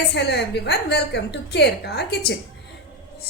guys, hello everyone, welcome to Kerka Kitchen.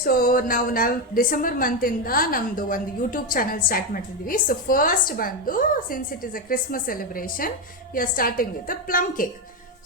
So ನಾವು December ಮಂತಿಂದ ನಮ್ಮದು ಒಂದು ಯೂಟ್ಯೂಬ್ ಚಾನಲ್ ಸ್ಟಾರ್ಟ್ ಮಾಡ್ತಿದ್ದೀವಿ. ಸೊ ಫಸ್ಟ್ ಬಂದು since it is a Christmas celebration you are starting with a plum cake.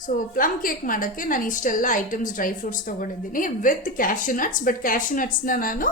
So plum cake ಮಾಡೋಕ್ಕೆ ನಾನು ಇಷ್ಟೆಲ್ಲ items dry fruits ತೊಗೊಂಡಿದ್ದೀನಿ with cashew nuts. But cashew ನಟ್ಸ್ನ ನಾನು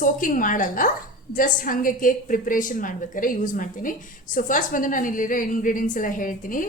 ಸೋಕಿಂಗ್ ಮಾಡಲ್ಲ, ಜಸ್ಟ್ ಹಾಗೆ ಕೇಕ್ ಪ್ರಿಪ್ರೇಷನ್ ಮಾಡ್ಬೇಕಾದ್ರೆ ಯೂಸ್ ಮಾಡ್ತೀನಿ. ಸೊ ಫಸ್ಟ್ ಬಂದು ನಾನು ಇಲ್ಲಿರೋ ಇಂಗ್ರೀಡಿಯೆಂಟ್ಸ್ ಎಲ್ಲ ಹೇಳ್ತೀನಿ.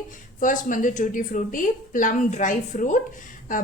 ಫಸ್ಟ್ ಬಂದು tutti frutti, plum dry fruit,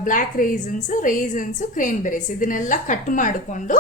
black ರೈಸನ್ಸು, ಕ್ರೇನ್ಬೆರೀಸ್ ಇದನ್ನೆಲ್ಲ ಕಟ್ ಮಾಡಿಕೊಂಡು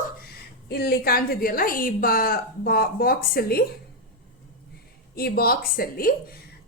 ಇಲ್ಲಿ ಕಾಣ್ತಿದೆಯಲ್ಲ ಈ ಬಾಕ್ಸಲ್ಲಿ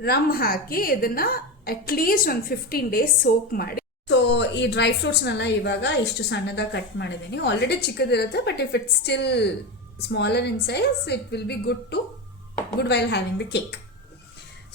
ರಮ್ ಹಾಕಿ ಇದನ್ನು ಅಟ್ಲೀಸ್ಟ್ ಒಂದು 15 days ಸೋಕ್ ಮಾಡಿ. ಸೊ ಈ ಡ್ರೈ ಫ್ರೂಟ್ಸ್ನೆಲ್ಲ ಇವಾಗ ಇಷ್ಟು ಸಣ್ಣದಾಗಿ ಕಟ್ ಮಾಡಿದ್ದೀನಿ. ಆಲ್ರೆಡಿ ಚಿಕ್ಕದಿರುತ್ತೆ, but if it's still smaller in size it will be good while having the cake.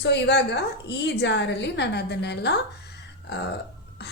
So ಇವಾಗ ಈ ಜಾರಲ್ಲಿ ನಾನು ಅದನ್ನೆಲ್ಲ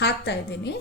ಹಾಕ್ತಾ ಇದ್ದೀನಿ.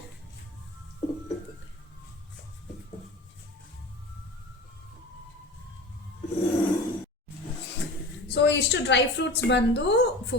ಸೊ ಇಷ್ಟು ಡ್ರೈ ಫ್ರೂಟ್ಸ್ ಬಂದು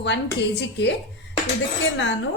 1 kg ಕೇಕ್. ಇದಕ್ಕೆ ನಾನು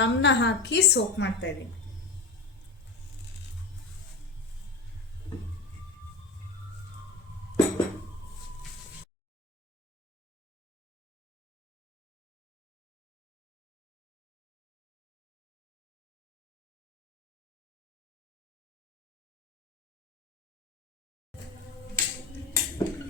ರಮ್ನ ಹಾಕಿ ಸೋಕ್ ಮಾಡ್ತಾ ಇದ್ದೀನಿ.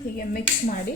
ಹೀಗೆ ಮಿಕ್ಸ್ ಮಾಡಿ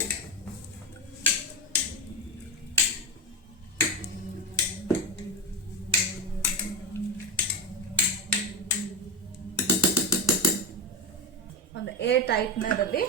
ಒಂದು ಏರ್ ಟೈಟ್ನರಲ್ಲಿ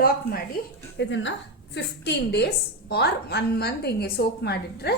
ಲಾಕ್ ಮಾಡಿ ಇದನ್ನು 15 days ಆರ್ 1 month ಹಿಂಗೆ ಸೋಕ್ ಮಾಡಿಟ್ರೆ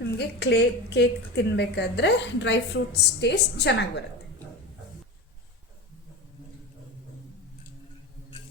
ನಮಗೆ ಕೇಕ್ ತಿನ್ನಬೇಕಾದ್ರೆ ಡ್ರೈ ಫ್ರೂಟ್ಸ್ ಟೇಸ್ಟ್ ಚೆನ್ನಾಗಿ ಬರುತ್ತೆ.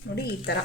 ನೋಡಿ ಈ ಥರ.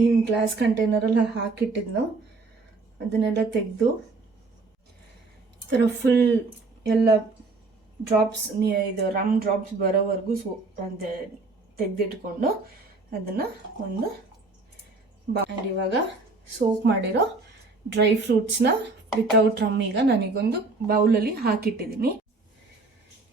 ಏನು ಗ್ಲಾಸ್ ಕಂಟೈನರೆಲ್ಲ ಹಾಕಿಟ್ಟಿದ್ನು ಅದನ್ನೆಲ್ಲ ತೆಗೆದು ಈ ಥರ ಫುಲ್ ಎಲ್ಲ ಡ್ರಾಪ್ಸ್ ಇದು ರಮ್ ಡ್ರಾಪ್ಸ್ ಬರೋವರೆಗೂ ತೆಗೆದಿಟ್ಕೊಂಡು ಅದನ್ನು ಒಂದು ಆ್ಯಂಡ್ ಇವಾಗ ಸೋಕ್ ಮಾಡಿರೋ ಡ್ರೈ ಫ್ರೂಟ್ಸ್ನ ವಿತೌಟ್ ರಮ್ ಈಗ ನನಗೊಂದು ಬೌಲಲ್ಲಿ ಹಾಕಿಟ್ಟಿದ್ದೀನಿ.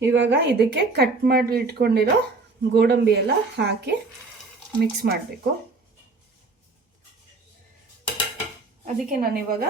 ಇವಾಗ ಇದಕ್ಕೆ ಕಟ್ ಮಾಡಿ ಇಟ್ಕೊಂಡಿರೋ ಗೋಡಂಬಿ ಎಲ್ಲ ಹಾಕಿ ಮಿಕ್ಸ್ ಮಾಡಬೇಕು. ಅದಕ್ಕೆ ನಾನಿವಾಗ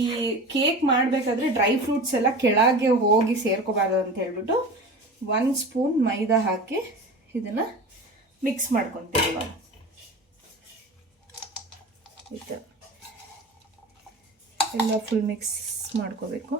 ಈ ಕೇಕ್ ಮಾಡಬೇಕಾದ್ರೆ ಡ್ರೈ ಫ್ರೂಟ್ಸ್ ಎಲ್ಲ ಕೆಳಗೆ ಹೋಗಿ ಸೇರ್ಕೋಬಾರ್ದು ಅಂತ ಹೇಳ್ಬಿಟ್ಟು 1 ಸ್ಪೂನ್ ಮೈದಾ ಹಾಕಿ ಇದನ್ನು ಮಿಕ್ಸ್ ಮಾಡ್ಕೊತೀನಿ. ಇವಾಗ ಎಲ್ಲ ಫುಲ್ ಮಿಕ್ಸ್ ಮಾಡ್ಕೋಬೇಕು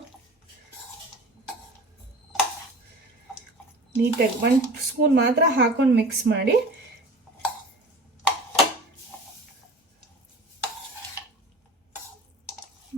ನೀಟಾಗಿ. 1 ಸ್ಪೂನ್ ಮಾತ್ರ ಹಾಕೊಂಡು ಮಿಕ್ಸ್ ಮಾಡಿ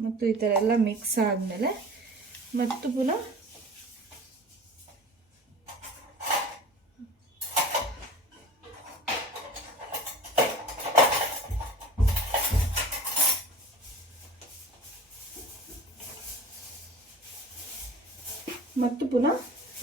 ಮತ್ತು ಈ ಥರ ಎಲ್ಲ ಮಿಕ್ಸ್ ಆದಮೇಲೆ ಮತ್ತು ಪುನಃ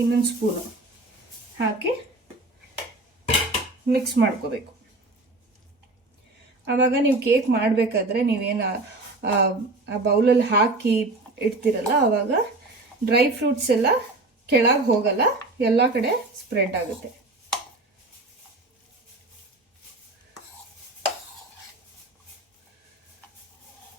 ಇನ್ನೊಂದು ಸ್ಪೂನು ಹಾಕಿ ಮಿಕ್ಸ್ ಮಾಡ್ಕೋಬೇಕು. ಆವಾಗ ನೀವು ಕೇಕ್ ಮಾಡಬೇಕಾದ್ರೆ ನೀವೇನು ಆ ಬೌಲಲ್ಲಿ ಹಾಕಿ ಇಡ್ತೀರಲ್ಲ ಆವಾಗ ಡ್ರೈ ಫ್ರೂಟ್ಸ್ ಎಲ್ಲ ಕೆಳಗೆ ಹೋಗಲ್ಲ, ಎಲ್ಲ ಕಡೆ ಸ್ಪ್ರೆಡ್ ಆಗುತ್ತೆ.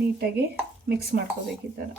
ನೀಟಾಗಿ ಮಿಕ್ಸ್ ಮಾಡ್ಕೋಬೇಕು ಈ ಥರ.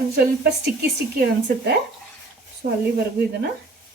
ಒಂದು ಸ್ವಲ್ಪ ಸ್ಟಿಕ್ಕಿ ಅನಿಸುತ್ತೆ, ಸೊ ಅಲ್ಲಿವರೆಗೂ ಇದನ್ನು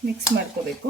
ಮಿಕ್ಸ್ ಮಾಡ್ಕೋಬೇಕು.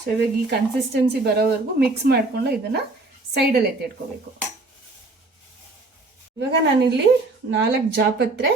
ಸೊ ಇವಾಗ ಈ ಕನ್ಸಿಸ್ಟೆನ್ಸಿ ಬರೋವರೆಗೂ ಮಿಕ್ಸ್ ಮಾಡಿಕೊಂಡು ಇದನ್ನು ಸೈಡಲ್ಲಿ ಎತ್ತಿಟ್ಕೋಬೇಕು. ಇವಾಗ ನಾನಿಲ್ಲಿ 4 ಜಾಪತ್ರೆ,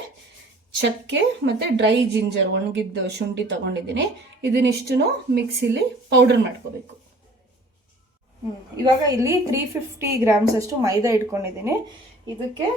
ಚಕ್ಕೆ ಮತ್ತು ಡ್ರೈ ಜಿಂಜರ್ ಒಣಗಿದ್ದ ಶುಂಠಿ ತೊಗೊಂಡಿದ್ದೀನಿ. ಇದನ್ನಿಷ್ಟು ಮಿಕ್ಸಿಲಿ ಪೌಡರ್ ಮಾಡ್ಕೋಬೇಕು. ಇವಾಗ ಇಲ್ಲಿ 350 grams ಅಷ್ಟು ಮೈದಾ ಇಟ್ಕೊಂಡಿದ್ದೀನಿ. ಇದಕ್ಕೆ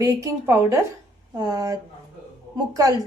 ಬೇಕಿಂಗ್ ಪೌಡರ್ 3/4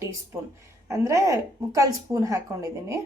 ಟೀ ಸ್ಪೂನ್, ಅಂದರೆ 3/4 ಸ್ಪೂನ್ ಹಾಕ್ಕೊಂಡಿದ್ದೀನಿ.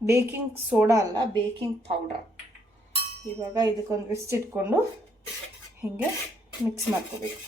ಬೇಕಿಂಗ್ ಸೋಡಾ ಅಲ್ಲ, ಬೇಕಿಂಗ್ ಪೌಡರ್. ಇವಾಗ ಇದಕ್ಕೊಂದು ವಿಸ್ಟ್ ಇಟ್ಕೊಂಡು ಹೀಗೆ ಮಿಕ್ಸ್ ಮಾಡ್ಕೋಬೇಕು.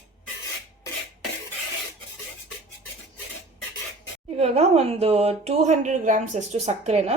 ಇವಾಗ ಒಂದು 200 ಗ್ರಾಮ್ಸ್ ಅಷ್ಟು ಸಕ್ಕರೆನ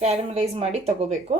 ಕ್ಯಾರಮಲೈಸ್ ಮಾಡಿ ತಗೋಬೇಕು.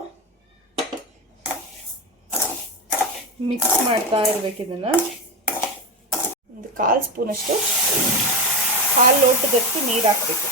ಮಿಕ್ಸ್ ಮಾಡ್ತಾ ಇರಬೇಕು. ಇದನ್ನು ಒಂದು 1/4 ಸ್ಪೂನಷ್ಟು, 1/2 ಲೋಟದಷ್ಟು ನೀರು ಹಾಕಬೇಕು.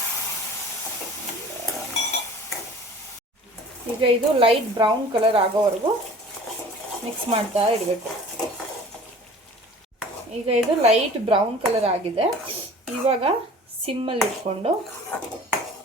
ಈಗ ಇದು ಲೈಟ್ ಬ್ರೌನ್ ಕಲರ್ ಆಗೋವರೆಗೂ ಮಿಕ್ಸ್ ಮಾಡ್ತಾ ಇರಬೇಕು. ಈಗ ಇದು ಲೈಟ್ ಬ್ರೌನ್ ಕಲರ್ ಆಗಿದೆ. ಇವಾಗ ಸಿಮ್ಮಲ್ಲಿ ಇಟ್ಕೊಂಡು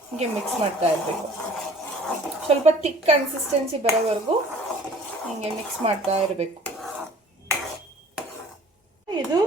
ಹೀಗೆ ಮಿಕ್ಸ್ ಮಾಡ್ತಾ ಇರಬೇಕು. ಸ್ವಲ್ಪ ತಿಕ್ ಕನ್ಸಿಸ್ಟೆನ್ಸಿ ಬರೋವರೆಗೂ ಹೀಗೆ ಮಿಕ್ಸ್ ಮಾಡ್ತಾ ಇರಬೇಕು. ಇದು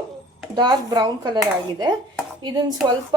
ಡಾರ್ಕ್ ಬ್ರೌನ್ ಕಲರ್ ಆಗಿದೆ. ಇದನ್ನು ಸ್ವಲ್ಪ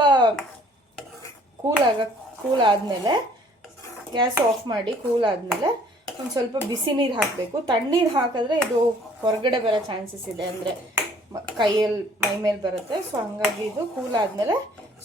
ಕೂಲ್ ಆದಮೇಲೆ ಗ್ಯಾಸ್ ಆಫ್ ಮಾಡಿ, ಕೂಲ್ ಆದಮೇಲೆ ಒಂದು ಸ್ವಲ್ಪ ಬಿಸಿ ನೀರು ಹಾಕಬೇಕು. ತಣ್ಣೀರು ಹಾಕಿದ್ರೆ ಇದು ಹೊರಗಡೆ ಬರೋ ಚಾನ್ಸಸ್ ಇದೆ, ಅಂದರೆ ಕೈಯಲ್ಲಿ ಮೈ ಮೇಲೆ ಬರುತ್ತೆ. ಸೊ ಹಂಗಾಗಿ ಇದು ಕೂಲ್ ಆದಮೇಲೆ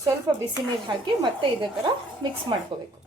ಸ್ವಲ್ಪ ಬಿಸಿ ನೀರು ಹಾಕಿ ಮತ್ತೆ ಇದೇ ಥರ ಮಿಕ್ಸ್ ಮಾಡ್ಕೋಬೇಕು.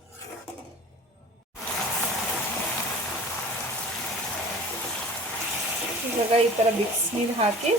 ಇವಾಗ ಈ ಥರ ಬಿಸಿ ನೀರು ಹಾಕಿ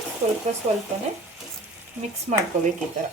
ಸ್ವಲ್ಪನೇ ಮಿಕ್ಸ್ ಮಾಡ್ಕೋಬೇಕು ಈ ಥರ.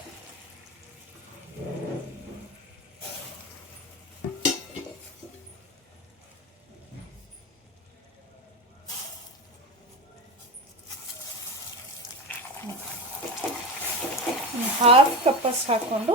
ಹಾಫ್ ಕಪ್ಪಷ್ಟು ಹಾಕ್ಕೊಂಡು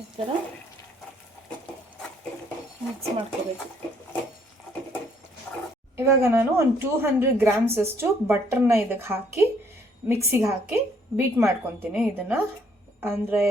ಈ ಥರ ಮಿಕ್ಸ್ ಮಾಡ್ಕೋಬೇಕು. ಇವಾಗ ನಾನು ಒಂದು 200 ಗ್ರಾಮ್ಸ್ ಅಷ್ಟು ಬಟರ್ನ ಇದಕ್ಕೆ ಹಾಕಿ ಮಿಕ್ಸಿಗೆ ಹಾಕಿ ಬೀಟ್ ಮಾಡ್ಕೊತೀನಿ. ಇದನ್ನು ಅಂದರೆ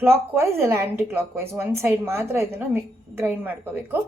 ಕ್ಲಾಕ್ ವೈಸ್ ಇಲ್ಲ ಆ್ಯಂಟಿ ಕ್ಲಾಕ್ ವೈಸ್, ಒಂದು ಸೈಡ್ ಮಾತ್ರ ಇದನ್ನು ಗ್ರೈಂಡ್ ಮಾಡ್ಕೋಬೇಕು.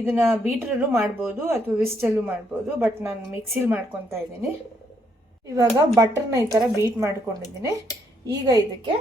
ಇದನ್ನು ಬೀಟ್ರಲ್ಲೂ ಮಾಡ್ಬೋದು ಅಥವಾ ವಿಸ್ಟಲ್ಲೂ ಮಾಡ್ಬೋದು, ಬಟ್ ನಾನು ಮಿಕ್ಸಿಲಿ ಮಾಡ್ಕೊತಾ ಇದ್ದೀನಿ. ಇವಾಗ ಬಟರ್ನ ಈ ಥರ ಬೀಟ್ ಮಾಡ್ಕೊಂಡಿದ್ದೀನಿ. ಈಗ ಇದಕ್ಕೆ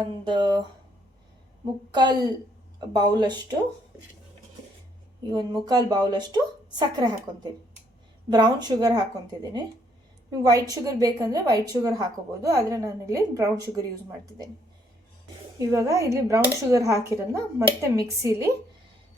ಒಂದು 3/4 ಬೌಲಷ್ಟು, ಈ ಒಂದು 3/4 ಬೌಲಷ್ಟು ಸಕ್ಕರೆ ಹಾಕ್ಕೊತೀನಿ. ಬ್ರೌನ್ ಶುಗರ್ ಹಾಕ್ಕೊತಿದ್ದೀನಿ. ನೀವು ವೈಟ್ ಶುಗರ್ ಬೇಕಂದರೆ ವೈಟ್ ಶುಗರ್ ಹಾಕೋಬೋದು, ಆದರೆ ನಾನಿಲ್ಲಿ ಬ್ರೌನ್ ಶುಗರ್ ಯೂಸ್ ಮಾಡ್ತಿದ್ದೀನಿ. ಇವಾಗ ಇಲ್ಲಿ ಬ್ರೌನ್ ಶುಗರ್ ಹಾಕಿರೋದನ್ನ ಮತ್ತೆ ಮಿಕ್ಸಿಲಿ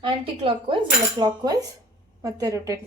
ಆ್ಯಂಟಿ ಕ್ಲಾಕ್ ವೈಸ್ ಇಲ್ಲ ಕ್ಲಾಕ್ ವೈಸ್ ಮತ್ತೆ ರೊಟೇಟ್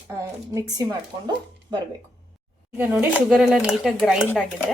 ಮಿಕ್ಸಿ ಮಾಡಿಕೊಂಡು ಬರಬೇಕು. ಈಗ ನೋಡಿ ಶುಗರ್ ಎಲ್ಲ ನೀಟಾಗಿ ಗ್ರೈಂಡ್ ಆಗಿದೆ.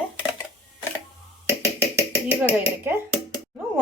ಇವಾಗ ಇದಕ್ಕೆ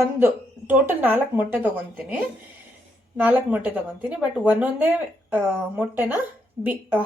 ಒಂದು ಟೋಟಲ್ 4 ಮೊಟ್ಟೆ ತೊಗೊತೀನಿ. 4 ಮೊಟ್ಟೆ ತೊಗೊತೀನಿ, ಬಟ್ ಒಂದೊಂದೇ ಮೊಟ್ಟೆನ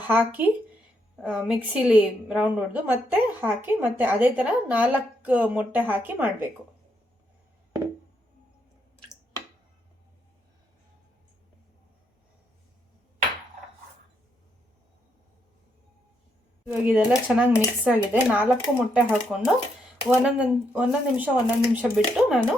ಹಾಕಿ ಮಿಕ್ಸಿಲಿ ರೌಂಡ್ ಹೊಡೆದು ಮತ್ತೆ ಹಾಕಿ ಮತ್ತೆ ಅದೇ ಥರ 4 ಮೊಟ್ಟೆ ಹಾಕಿ ಮಾಡಬೇಕು. ಇವಾಗ ಇದೆಲ್ಲ ಚೆನ್ನಾಗಿ ಮಿಕ್ಸ್ ಆಗಿದೆ. 4 ಮೊಟ್ಟೆ ಹಾಕ್ಕೊಂಡು ಒಂದೊಂದು ನಿಮಿಷ ಬಿಟ್ಟು ನಾನು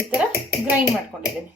ಈ ಥರ ಗ್ರೈಂಡ್ ಮಾಡ್ಕೊಂಡಿದ್ದೀನಿ.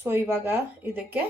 ಸೊ ಇವಾಗ ಇದಕ್ಕೆ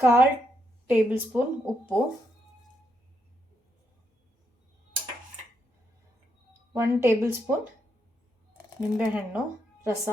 1/4 ಟೇಬಲ್ ಸ್ಪೂನ್ ಉಪ್ಪು, 1 ಟೇಬಲ್ ಸ್ಪೂನ್ ನಿಂಬೆಹಣ್ಣು ರಸ,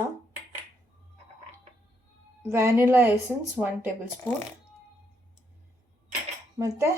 ವ್ಯಾನಿಲಾ ಎಸೆನ್ಸ್ 1 ಟೇಬಲ್ ಸ್ಪೂನ್, ಮತ್ತು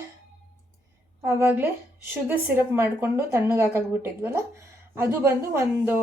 ಆವಾಗಲೇ ಶುಗರ್ ಸಿರಪ್ ಮಾಡಿಕೊಂಡು ತಣ್ಣಗೆ ಹಾಕಾಕ್ಬಿಟ್ಟಿದ್ವಲ್ಲ ಅದು ಬಂದು ಒಂದು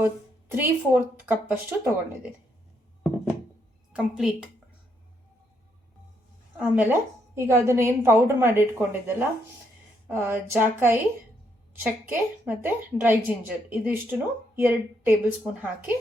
3/4 ಕಪ್ಪಷ್ಟು ತೊಗೊಂಡಿದ್ದೀನಿ ಕಂಪ್ಲೀಟ್. ಆಮೇಲೆ ಈಗ ಅದನ್ನು ಏನು ಪೌಡ್ರ್ ಮಾಡಿ ಇಟ್ಕೊಂಡಿದ್ದಲ್ಲ, ಜಾಕಾಯಿ, ಚಕ್ಕೆ ಮತ್ತು ಡ್ರೈ ಜಿಂಜರ್ ಇದಿಷ್ಟು 2 ಟೇಬಲ್ ಸ್ಪೂನ್ ಹಾಕಿ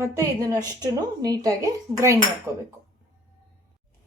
ಮತ್ತು ಇದನ್ನಷ್ಟು ನೀಟಾಗಿ ಗ್ರೈಂಡ್ ಮಾಡ್ಕೋಬೇಕು.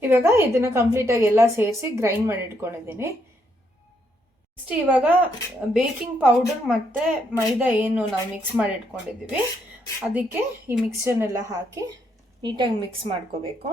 ಇವಾಗ ಇದನ್ನು ಕಂಪ್ಲೀಟಾಗಿ ಎಲ್ಲ ಸೇರಿಸಿ ಗ್ರೈಂಡ್ ಮಾಡಿ ಇಟ್ಕೊಂಡಿದ್ದೀನಿ. ನೆಕ್ಸ್ಟ್ ಇವಾಗ ಬೇಕಿಂಗ್ ಪೌಡರ್ ಮತ್ತು ಮೈದಾ ಏನು ನಾವು ಮಿಕ್ಸ್ ಮಾಡಿ ಇಟ್ಕೊಂಡಿದ್ದೀವಿ ಅದಕ್ಕೆ ಈ ಮಿಕ್ಸ್ಚರ್ನೆಲ್ಲ ಹಾಕಿ ನೀಟಾಗಿ ಮಿಕ್ಸ್ ಮಾಡ್ಕೋಬೇಕು.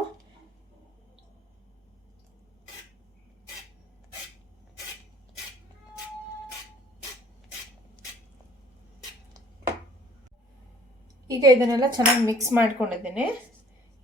ಈಗ ಇದನ್ನೆಲ್ಲ ಚೆನ್ನಾಗಿ ಮಿಕ್ಸ್ ಮಾಡ್ಕೊಂಡಿದ್ದೀನಿ.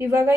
ಇವಾಗ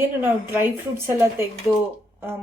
ಏನು ನಾವು ಡ್ರೈ ಫ್ರೂಟ್ಸ್ ಎಲ್ಲ ತೆಗೆದು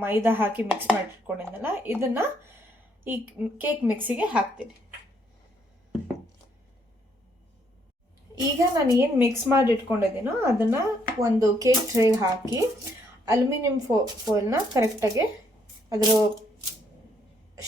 ಮೈದಾ ಹಾಕಿ ಮಿಕ್ಸ್ ಮಾಡಿಟ್ಕೊಂಡಿದ್ದಲ್ಲ ಇದನ್ನು ಈ ಕೇಕ್ ಮಿಕ್ಸಿಗೆ ಹಾಕ್ತೀನಿ. ಈಗ ನಾನು ಏನು ಮಿಕ್ಸ್ ಮಾಡಿ ಇಟ್ಕೊಂಡಿದ್ದೀನೋ ಅದನ್ನು ಒಂದು ಕೇಕ್ ಟ್ರೇಗೆ ಹಾಕಿ ಅಲ್ಯೂಮಿನಿಯಂ ಫಾಯಿಲ್ನ ಕರೆಕ್ಟಾಗಿ ಅದರ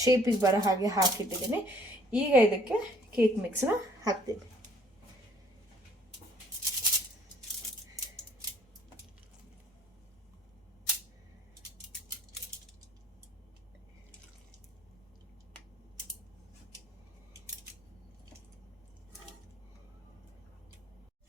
ಶೇಪಿಗೆ ಬರೋ ಹಾಗೆ ಹಾಕಿಟ್ಟಿದ್ದೀನಿ. ಈಗ ಇದಕ್ಕೆ ಕೇಕ್ ಮಿಕ್ಸ್ನ ಹಾಕ್ತೀನಿ.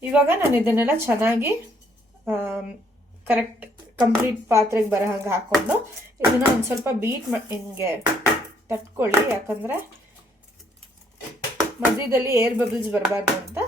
ಇವಾಗ ನಾನು ಇದನ್ನೆಲ್ಲ ಚೆನ್ನಾಗಿ ಕರೆಕ್ಟ್ ಕಂಪ್ಲೀಟ್ ಪಾತ್ರೆಗೆ ಬರೋ ಹಂಗೆ ಹಾಕ್ಕೊಂಡು ಇದನ್ನ ಒಂದು ಸ್ವಲ್ಪ ಬೀಟ್ ಹಿಂಗೆ ತಟ್ಕೊಳ್ಳಿ, ಯಾಕಂದರೆ ಮಧ್ಯದಲ್ಲಿ ಏರ್ ಬಬಲ್ಸ್ ಬರಬಾರ್ದು ಅಂತ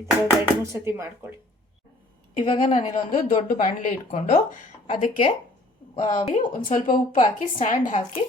ಈ ಥರ 2-3 ಸತಿ ಮಾಡ್ಕೊಳ್ಳಿ. ಇವಾಗ ನಾನಿನ್ನೊಂದು ದೊಡ್ಡ ಬಾಣಲೆ ಇಟ್ಕೊಂಡು ಅದಕ್ಕೆ ಒಂದು ಸ್ವಲ್ಪ ಉಪ್ಪು ಹಾಕಿ ಸ್ಟ್ಯಾಂಡ್ ಹಾಕಿ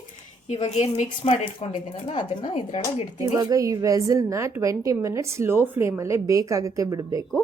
ಇವಾಗ ಏನು ಮಿಕ್ಸ್ ಮಾಡಿ ಇಟ್ಕೊಂಡಿದ್ದೀನಲ್ಲ ಅದನ್ನು ಇದ್ರೊಳಗೆ ಇಡ್ತೀನಿ. ಇವಾಗ ಈ ವೆಸಲ್ನ 20 ಮಿನಿಟ್ಸ್ ಲೋ ಫ್ಲೇಮಲ್ಲೇ ಬೇಕ್ ಆಗೋಕ್ಕೆ ಬಿಡಬೇಕು.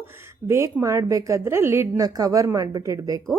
ಬೇಕ್ ಮಾಡಬೇಕಾದ್ರೆ ಲಿಡ್ನ ಕವರ್ ಮಾಡಿಬಿಟ್ಟು ಇಡಬೇಕು.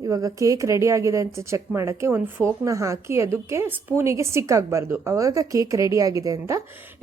ಇವಾಗ ಕೇಕ್ ರೆಡಿ ಆಗಿದೆ ಅಂತ ಚೆಕ್ ಮಾಡೋಕ್ಕೆ ಒಂದು ಫೋಕ್ನ ಹಾಕಿ ಅದಕ್ಕೆ ಸ್ಪೂನಿಗೆ ಸ್ಟಿಕ್ ಆಗಬಾರ್ದು, ಅವಾಗ ಕೇಕ್ ರೆಡಿ ಆಗಿದೆ ಅಂತ.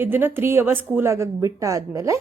ಇದನ್ನು 3 ಅವರ್ಸ್ ಕೂಲ್ ಆಗೋಕ್ಕೆ ಬಿಟ್ಟಾದಮೇಲೆ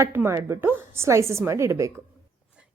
ಕಟ್ ಮಾಡಿಬಿಟ್ಟು ಸ್ಲೈಸಸ್ ಮಾಡಿ ಇಡಬೇಕು.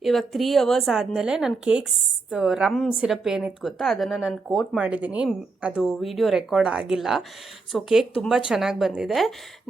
ಇವಾಗ 3 ಅವರ್ಸ್ ಆದಮೇಲೆ ನಾನು ಕೇಕ್ಸ್ ರಮ್ ಸಿರಪ್ ಏನಿತ್ತು ಗೊತ್ತಾ, ಅದನ್ನು ನಾನು ಕೋಟ್ ಮಾಡಿದ್ದೀನಿ. ಅದು ವಿಡಿಯೋ ರೆಕಾರ್ಡ್ ಆಗಿಲ್ಲ. ಸೊ ಕೇಕ್ ತುಂಬ ಚೆನ್ನಾಗಿ ಬಂದಿದೆ.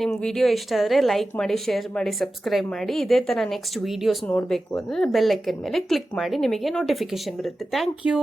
ನಿಮ್ಗೆ ವಿಡಿಯೋ ಇಷ್ಟ ಆದರೆ ಲೈಕ್ ಮಾಡಿ, ಶೇರ್ ಮಾಡಿ, ಸಬ್ಸ್ಕ್ರೈಬ್ ಮಾಡಿ. ಇದೇ ಥರ ನೆಕ್ಸ್ಟ್ ವೀಡಿಯೋಸ್ ನೋಡಬೇಕು ಅಂದರೆ ಬೆಲ್ ಐಕನ್ ಮೇಲೆ ಕ್ಲಿಕ್ ಮಾಡಿ, ನಿಮಗೆ ನೋಟಿಫಿಕೇಶನ್ ಬರುತ್ತೆ. Thank you.